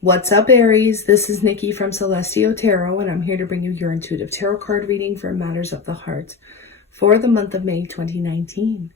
What's up, Aries? This is Nikki from Celestial Tarot, and I'm here to bring you your intuitive tarot card reading for matters of the heart for the month of May 2019.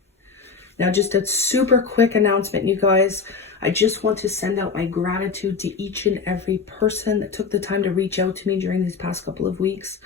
Now, just a super quick announcement, you guys. I just want to send out my gratitude to each and every person that took the time to reach out to me during these past couple of weeks.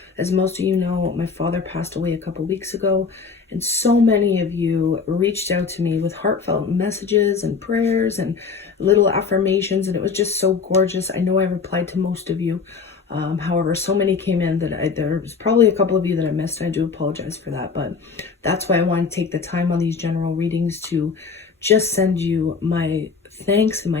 As most of you know, my father passed away a couple weeks ago, and so many of you reached out to me with heartfelt messages and prayers and little affirmations, and it was just so gorgeous. I know I replied to most of you. However, so many came in that there was probably a couple of you that I missed, and I do apologize for that, but that's why I want to take the time on these general readings to just send you my thanks and my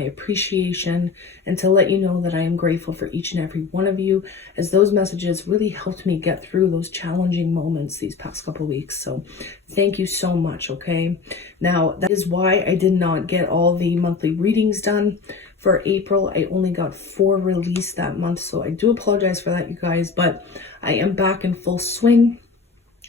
appreciation, and to let you know that I am grateful for each and every one of you, as those messages really helped me get through those challenging moments these past couple of weeks. So thank you so much. Okay, now that is why I did not get all the monthly readings done for April. I only got 4 released that month, so I do apologize for that, you guys, but I am back in full swing.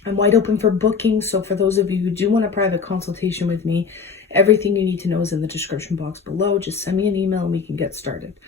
I'm wide open for booking, so for those of you who do want a private consultation with me, everything you need to know is in the description box below. Just send me an email and we can get started.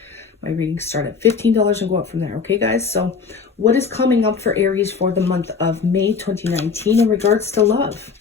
My readings start at $15 and go up from there. Okay, guys? So what is coming up for Aries for the month of May 2019 in regards to love?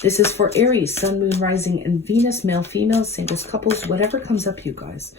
This is for Aries, Sun, Moon, Rising, and Venus, male, female, singles, couples, whatever comes up, you guys.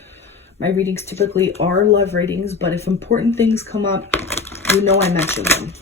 My readings typically are love readings, but if important things come up, you know I mention them.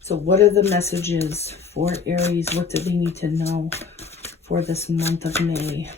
So what are the messages for Aries? What do they need to know for this month of May?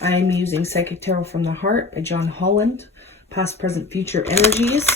I am using Psychic Tarot from the Heart by John Holland, past, present, future energies.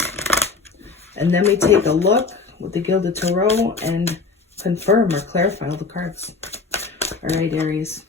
And then we take a look with the Gilded Tarot and confirm or clarify all the cards. All right, Aries.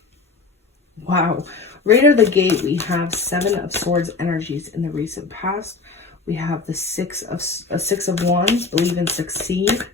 Wow. Right out of the gate, we have 7 of Swords energies in the recent past. We have the Six of Wands, believe and succeed.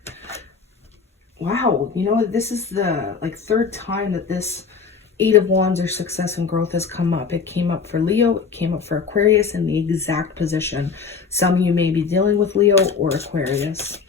Wow, you know, this is the 3rd time that this 8 of Wands or success and growth has come up. It came up for Leo, it came up for Aquarius in the exact position. Some of you may be dealing with Leo or Aquarius.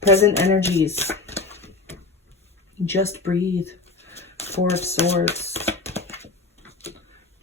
Present energies. Just breathe. 4 of Swords.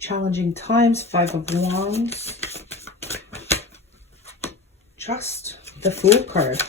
Challenging times, 5 of Wands. Trust, the Fool card.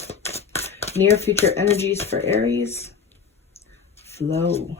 Near future energies for Aries. Flow.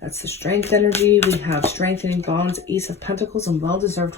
That's the Strength energy. We have strengthening bonds, Ace of Pentacles, and well-deserved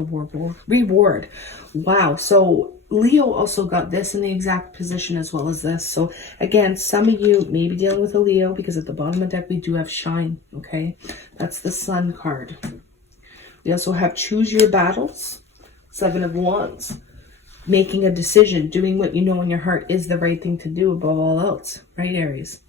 reward. Wow. So Leo also got this in the exact position as well as this. So again, some of you may be dealing with a Leo, because at the bottom of the deck we do have Shine. Okay. That's the Sun card. We also have Choose Your Battles, 7 of Wands. Making a decision, doing what you know in your heart is the right thing to do above all else. Right, Aries?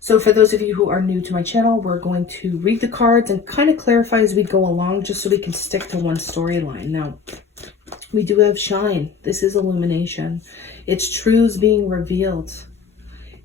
So for those of you who are new to my channel, we're going to read the cards and kind of clarify as we go along, just so we can stick to one storyline. Now, we do have Shine. This is illumination. It's truths being revealed.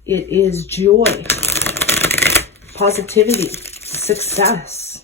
It is joy, positivity, success.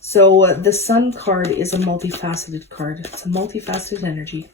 So the Sun card is a multifaceted card. It's a multifaceted energy.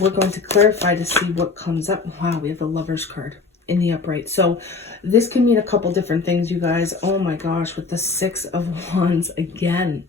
We're going to clarify to see what comes up. Wow, we have the Lover's card in the upright. So this can mean a couple different things, you guys. Oh my gosh, with the 6 of Wands again.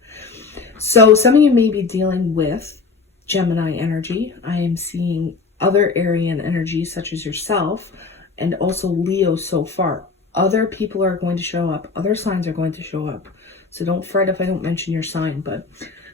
So some of you may be dealing with Gemini energy. I am seeing other Arian energy, such as yourself, and also Leo so far. Other people are going to show up. Other signs are going to show up. So don't fret if I don't mention your sign. But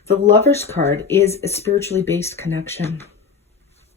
the Lover's card is a spiritually based connection,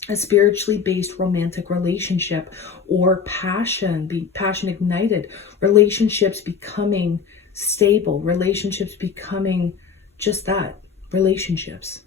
a spiritually based romantic relationship, or passion, passion ignited, relationships becoming stable, relationships becoming just that, relationships.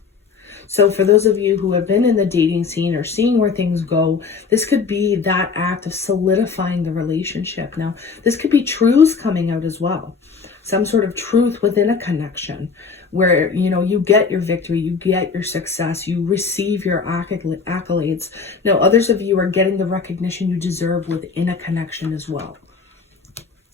So for those of you who have been in the dating scene or seeing where things go, this could be that act of solidifying the relationship. Now, this could be truths coming out as well. Some sort of truth within a connection where, you know, you get your victory, you get your success, you receive your accolades. Now, others of you are getting the recognition you deserve within a connection as well.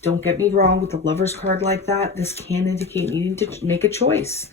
Don't get me wrong, with the Lover's card like that, this can indicate needing to make a choice.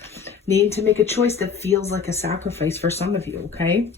Needing to make a choice that feels like a sacrifice for some of you, okay?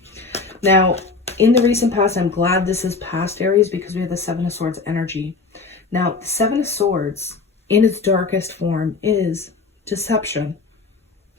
Now, in the recent past, I'm glad this is past, Aries, because we have the 7 of Swords energy. Now, the Seven of Swords in its darkest form is deception.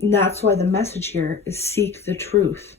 And that's why the message here is seek the truth.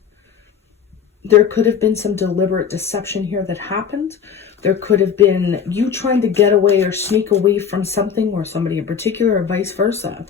There could have been some deliberate deception here that happened. There could have been you trying to get away or sneak away from something or somebody in particular, or vice versa.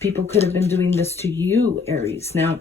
People could have been doing this to you, Aries. Now,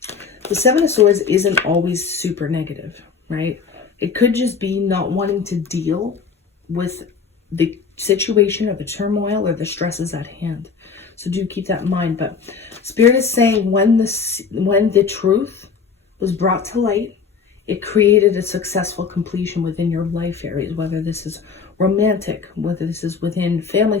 the Seven of Swords isn't always super negative, right? It could just be not wanting to deal with the situation or the turmoil or the stresses at hand. So do keep that in mind. But Spirit is saying when the truth was brought to light, it created a successful completion within your life, Aries, whether this is romantic, whether this is within family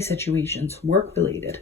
situations, work-related.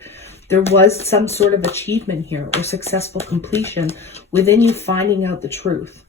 There was some sort of achievement here or successful completion within you finding out the truth.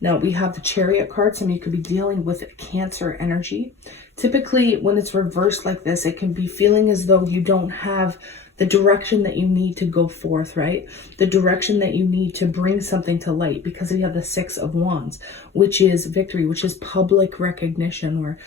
Now, we have the Chariot card. Some of you could be dealing with Cancer energy. Typically, when it's reversed like this, it can be feeling as though you don't have the direction that you need to go forth, right? The direction that you need to bring something to light, because you have the Six of Wands, which is victory, which is public recognition or,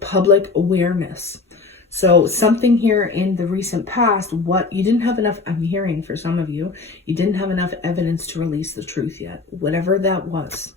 public awareness. So something here in the recent past, what you didn't have enough, I'm hearing for some of you, you didn't have enough evidence to release the truth yet, whatever that was,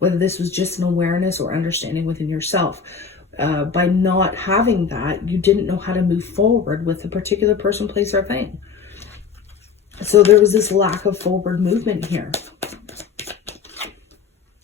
whether this was just an awareness or understanding within yourself. By not having that, you didn't know how to move forward with a particular person, place, or thing. So there was this lack of forward movement here.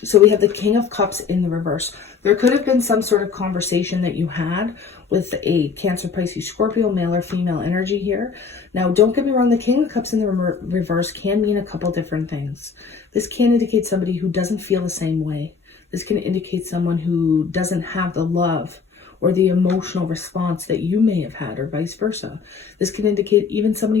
So we have the King of Cups in the reverse. There could have been some sort of conversation that you had with a Cancer, Pisces, Scorpio, male or female energy here. Now, don't get me wrong, the King of Cups in the reverse can mean a couple different things. This can indicate somebody who doesn't feel the same way. This can indicate someone who doesn't have the love or the emotional response that you may have had, or vice versa. This can indicate even somebody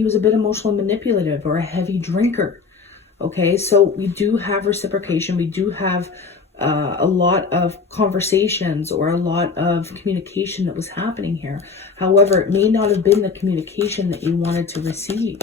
who's a bit emotional and manipulative or a heavy drinker. Okay, so we do have reciprocation. We do have a lot of conversations or a lot of communication that was happening here. However, it may not have been the communication that you wanted to receive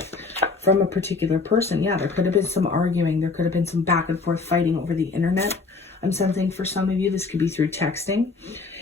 from a particular person. Yeah, there could have been some arguing. There could have been some back and forth fighting over the internet. I'm sensing for some of you, this could be through texting.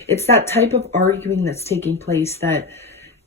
It's that type of arguing that's taking place that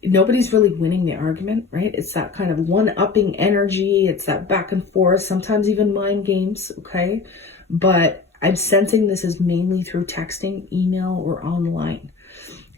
nobody's really winning the argument, right? It's that kind of one-upping energy. It's that back and forth, sometimes even mind games, okay? But I'm sensing this is mainly through texting, email, or online.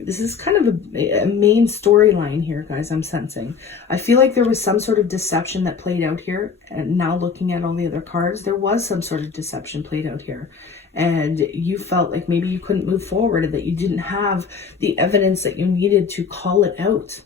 This is kind of a main storyline here, guys, I'm sensing. I feel like there was some sort of deception that played out here. And now looking at all the other cards, there was some sort of deception played out here. And you felt like maybe you couldn't move forward, or that you didn't have the evidence that you needed to call it out.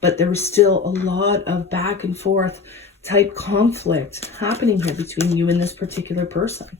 But there was still a lot of back and forth type conflict happening here between you and this particular person.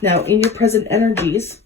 Now, in your present energies,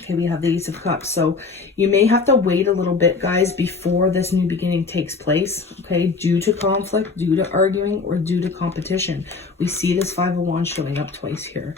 okay, we have the Ace of Cups. So you may have to wait a little bit, guys, before this new beginning takes place, okay, due to conflict, due to arguing, or due to competition. We see this Five of Wands showing up twice here.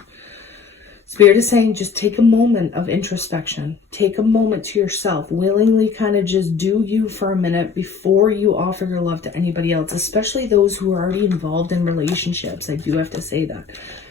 Spirit is saying just take a moment of introspection. Take a moment to yourself. Willingly kind of just do you for a minute before you offer your love to anybody else, especially those who are already involved in relationships. I do have to say that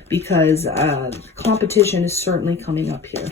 because competition is certainly coming up here.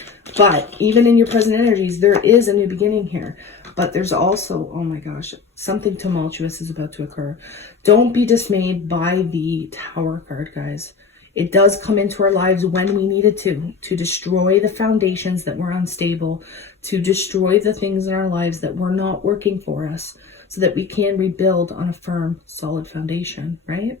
But even in your present energies, there is a new beginning here. But there's also, oh my gosh, something tumultuous is about to occur. Don't be dismayed by the Tower card, guys. It does come into our lives when we need it to destroy the foundations that were unstable, to destroy the things in our lives that were not working for us, so that we can rebuild on a firm, solid foundation, right?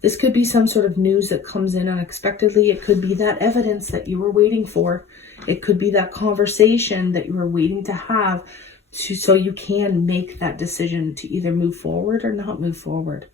This could be some sort of news that comes in unexpectedly. It could be that evidence that you were waiting for. It could be that conversation that you were waiting to have so you can make that decision to either move forward or not move forward.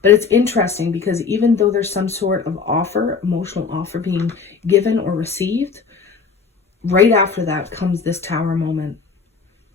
But it's interesting because even though there's some sort of offer, emotional offer being given or received, right after that comes this Tower moment.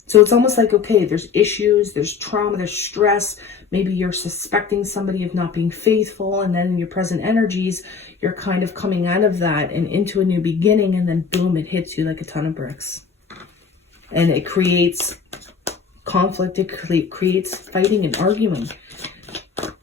So it's almost like, okay, there's issues, there's trauma, there's stress. Maybe you're suspecting somebody of not being faithful. And then in your present energies, you're kind of coming out of that and into a new beginning. And then boom, it hits you like a ton of bricks. And it creates conflict. It creates fighting and arguing.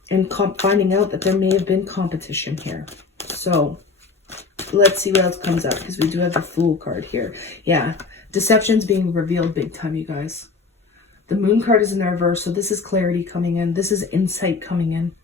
And finding out that there may have been competition here. So let's see what else comes up, because we do have the Fool card here. Yeah, Deception's being revealed big time, you guys. The moon card is in the reverse, so this is clarity coming in. This is insight coming in.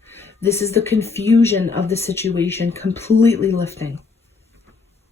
This is the confusion of the situation completely lifting.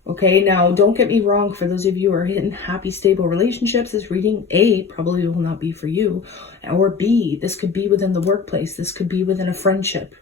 Okay, now don't get me wrong, for those of you who are in happy, stable relationships, this reading, A, probably will not be for you, or B, this could be within the workplace, this could be within a friendship.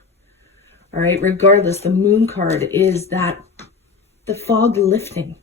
All right, regardless, the moon card is that the fog lifting,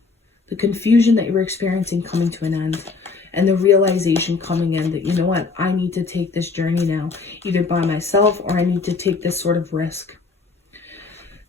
the confusion that you were experiencing coming to an end, and the realization coming in that, you know what, I need to take this journey now, either by myself or I need to take this sort of risk.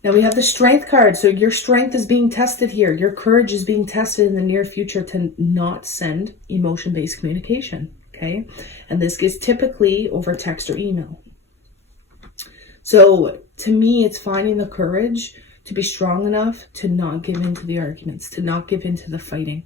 Now we have the strength card. So your strength is being tested here. Your courage is being tested in the near future to not send emotion-based communication. Okay. And this gets typically over text or email. So to me, it's finding the courage to be strong enough to not give in to the arguments, to not give in to the fighting,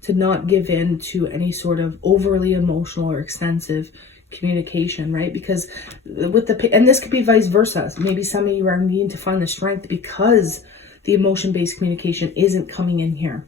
to not give in to any sort of overly emotional or extensive communication, right? Because with and this could be vice versa. Maybe some of you are needing to find the strength because the emotion-based communication isn't coming in here.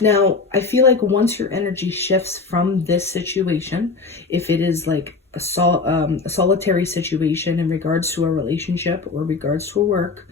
Now, I feel like once your energy shifts from this situation, if it is like a solitary situation in regards to a relationship or regards to a work,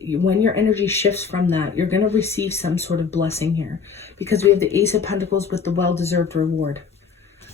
when your energy shifts from that, you're going to receive some sort of blessing here, because we have the Ace of Pentacles with the well-deserved reward.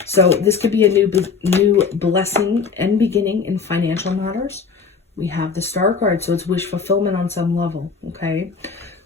So this could be a new blessing and beginning in financial matters. We have the Star card, so it's wish fulfillment on some level, okay?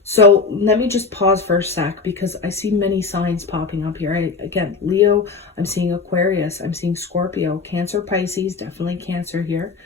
So let me just pause for a sec, because I see many signs popping up here. Again, Leo, I'm seeing Aquarius, I'm seeing Scorpio, Cancer, Pisces, definitely Cancer here.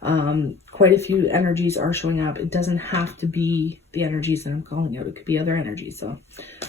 Quite a few energies are showing up. It doesn't have to be the energies that I'm calling out. It could be other energies. So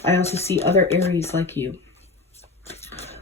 I also see other Aries like you.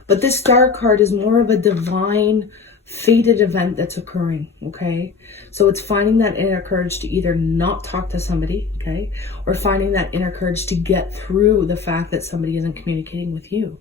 But this Star card is more of a divine, fated event that's occurring, okay? So it's finding that inner courage to either not talk to somebody, okay? Or finding that inner courage to get through the fact that somebody isn't communicating with you.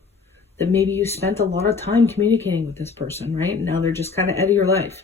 That maybe you spent a lot of time communicating with this person, right? Now they're just kind of out of your life.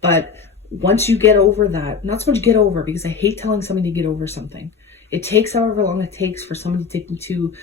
But once you get over that, not so much get over, because I hate telling somebody to get over something. It takes however long it takes for somebody to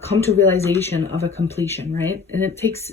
come to realization of a completion, right? And it takes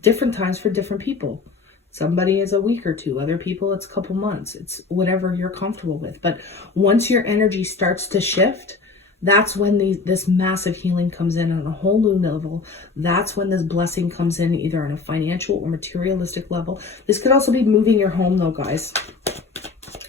different times for different people. Somebody is a week or two. Other people, it's a couple months. It's whatever you're comfortable with. But once your energy starts to shift, that's when this massive healing comes in on a whole new level. That's when this blessing comes in, either on a financial or materialistic level. This could also be moving your home, though, guys.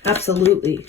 Absolutely.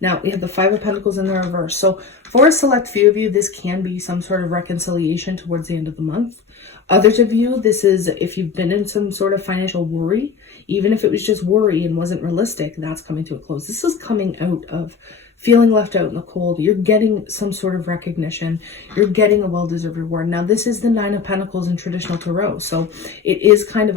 Now, we have the Five of Pentacles in the reverse. So for a select few of you, this can be some sort of reconciliation towards the end of the month. Others of you, this is if you've been in some sort of financial worry, even if it was just worry and wasn't realistic, that's coming to a close. This is coming out of feeling left out in the cold. You're getting some sort of recognition. You're getting a well-deserved reward. Now, this is the Nine of Pentacles in traditional tarot. So it is kind of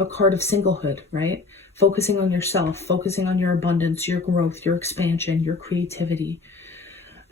a card of singlehood, right? Focusing on yourself, focusing on your abundance, your growth, your expansion, your creativity.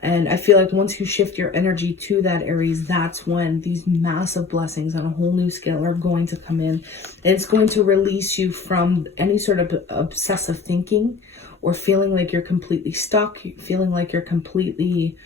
And I feel like once you shift your energy to that, Aries, that's when these massive blessings on a whole new scale are going to come in. And it's going to release you from any sort of obsessive thinking or feeling like you're completely stuck, feeling like you're completely...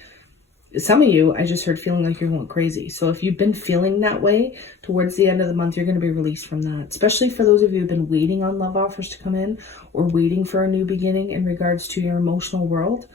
Some of you, I just heard feeling like you're going crazy. So if you've been feeling that way towards the end of the month, you're going to be released from that. Especially for those of you who've been waiting on love offers to come in or waiting for a new beginning in regards to your emotional world.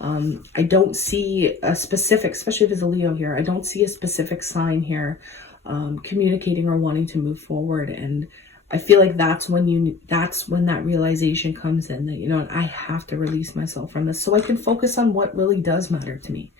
I don't see a specific, especially if it's a Leo here, I don't see a specific sign here communicating or wanting to move forward. And I feel like that's when that realization comes in that, you know, I have to release myself from this so I can focus on what really does matter to me.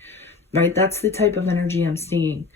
Right? That's the type of energy I'm seeing.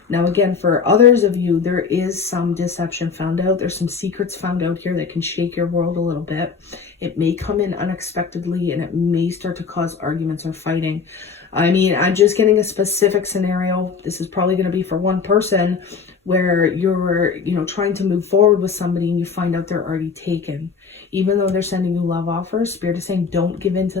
Now, again, for others of you, there is some deception found out. There's some secrets found out here that can shake your world a little bit. It may come in unexpectedly and it may start to cause arguments or fighting. I mean, I'm just getting a specific scenario. This is probably going to be for one person where you're, you know, trying to move forward with somebody and you find out they're already taken. Even though they're sending you love offers, Spirit is saying don't give in to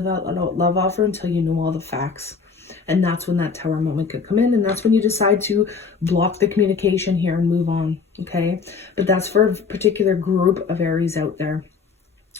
that love offer until you know all the facts. And that's when that Tower moment could come in. And that's when you decide to block the communication here and move on. Okay. But that's for a particular group of Aries out there.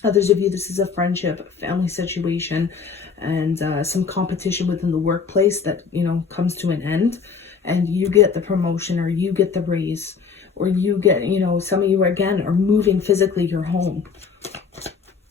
Others of you, this is a friendship, family situation, and some competition within the workplace that, you know, comes to an end. and you get the promotion, or you get the raise, or you get, you know, some of you again are moving physically your home.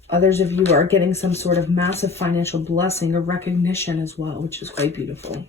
Others of you are getting some sort of massive financial blessing or recognition as well, which is quite beautiful.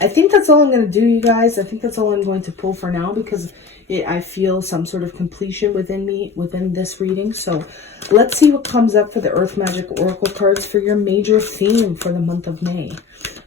I think that's all I'm going to do, you guys. I think that's all I'm going to pull for now, because I feel some sort of completion within me, within this reading. So let's see what comes up for the Earth Magic Oracle cards for your major theme for the month of May.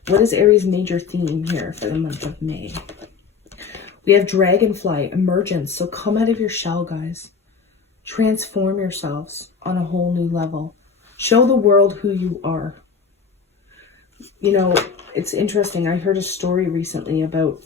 What is Aries' major theme here for the month of May? We have Dragonfly, Emergence. So come out of your shell, guys. Transform yourselves on a whole new level. Show the world who you are. You know, it's interesting. I heard a story recently about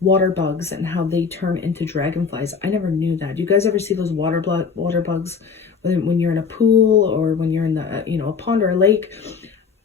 water bugs and how they turn into dragonflies. I never knew that. You guys ever see those water bugs when you're in a pool, or when you're in the, you know, a pond or a lake?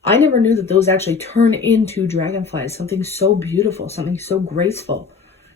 I never knew that those actually turn into dragonflies. Something so beautiful, something so graceful.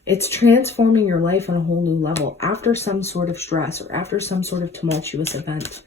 It's transforming your life on a whole new level after some sort of stress or after some sort of tumultuous event.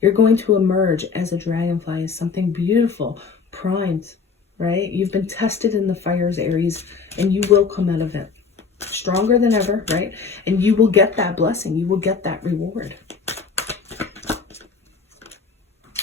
You're going to emerge as a dragonfly, as something beautiful, primed, right? You've been tested in the fires, Aries, and you will come out of it stronger than ever, right? And you will get that blessing. You will get that reward.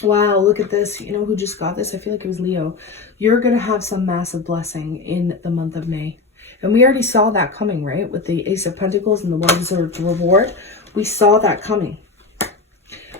Wow, look at this. You know who just got this? I feel like it was Leo. You're going to have some massive blessing in the month of May. And we already saw that coming, right? With the Ace of Pentacles and the well-deserved reward. We saw that coming.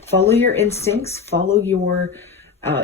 Follow your instincts. Follow your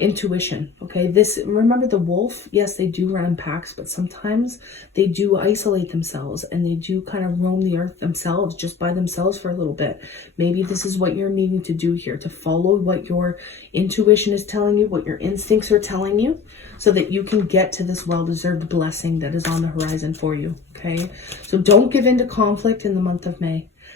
intuition. Okay, remember the wolf? Yes, they do run in packs, but sometimes they do isolate themselves, and they do kind of roam the earth themselves, just by themselves for a little bit. Maybe this is what you're needing to do here, to follow what your intuition is telling you, what your instincts are telling you, so that you can get to this well-deserved blessing that is on the horizon for you. Okay, so don't give in to conflict in the month of May.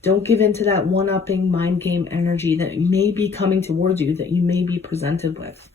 Don't give in to that one-upping mind game energy that may be coming towards you, that you may be presented with,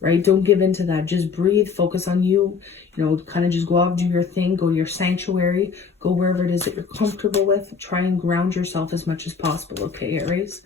right? Don't give in to that. Just breathe, focus on you, you know, kind of just go out, do your thing, go to your sanctuary, go wherever it is that you're comfortable with. Try and ground yourself as much as possible, okay, Aries?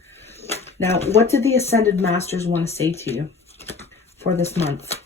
Now, what did the Ascended Masters want to say to you for this month?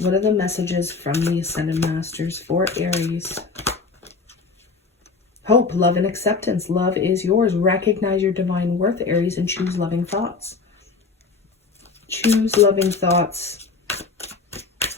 What are the messages from the Ascended Masters for Aries? Hope, love, and acceptance. Love is yours. Recognize your divine worth, Aries, and choose loving thoughts. Choose loving thoughts.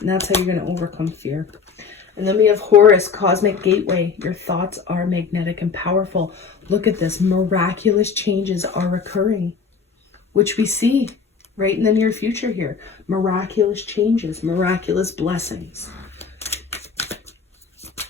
And that's how you're going to overcome fear. And then we have Horus, Cosmic Gateway. Your thoughts are magnetic and powerful. Look at this. Miraculous changes are occurring, which we see right in the near future here. Miraculous changes, miraculous blessings.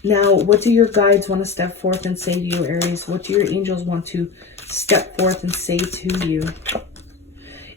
Now, what do your guides want to step forth and say to you, Aries? What do your angels want to step forth and say to you?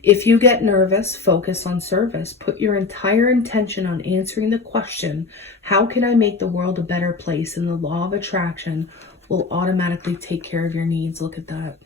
If you get nervous, focus on service. Put your entire intention on answering the question, how can I make the world a better place? And the law of attraction will automatically take care of your needs. Look at that.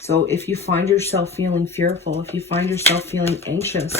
So if you find yourself feeling fearful, if you find yourself feeling anxious,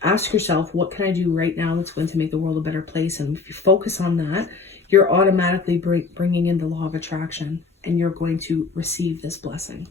ask yourself, what can I do right now that's going to make the world a better place? And if you focus on that, you're automatically bringing in the law of attraction, and you're going to receive this blessing.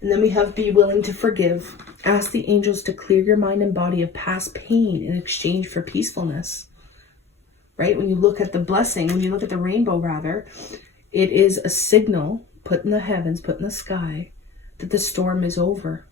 And then we have be willing to forgive. Ask the angels to clear your mind and body of past pain in exchange for peacefulness. Right? When you look at the blessing, when you look at the rainbow rather, it is a signal put in the heavens, put in the sky, that the storm is over.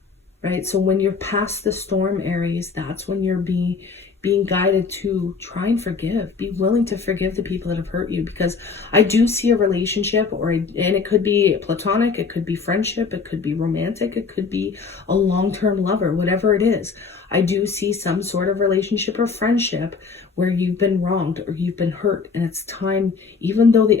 Right? So when you're past the storm, Aries, that's when you're being guided to try and forgive. Be willing to forgive the people that have hurt you, because I do see a relationship, and it could be platonic, it could be friendship, it could be romantic, it could be a long-term lover, whatever it is. I do see some sort of relationship or friendship where you've been wronged or you've been hurt, and it's time, even though the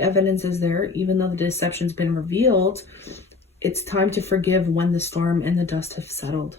evidence is there, even though the deception's been revealed, it's time to forgive when the storm and the dust have settled.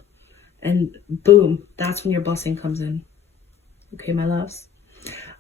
And boom, that's when your blessing comes in. Okay, my loves?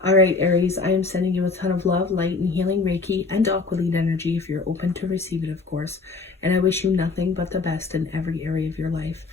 All right, Aries, I am sending you a ton of love, light, and healing Reiki and Aqualite energy if you're open to receive it, of course. And I wish you nothing but the best in every area of your life.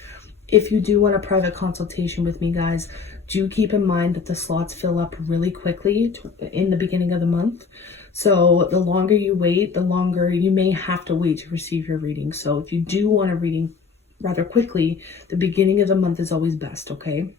If you do want a private consultation with me, guys, do keep in mind that the slots fill up really quickly in the beginning of the month. So the longer you wait, the longer you may have to wait to receive your reading. So if you do want a reading rather quickly, the beginning of the month is always best, okay?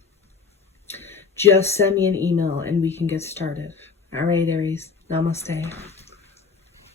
just send me an email and we can get started. All right, Aries. Namaste.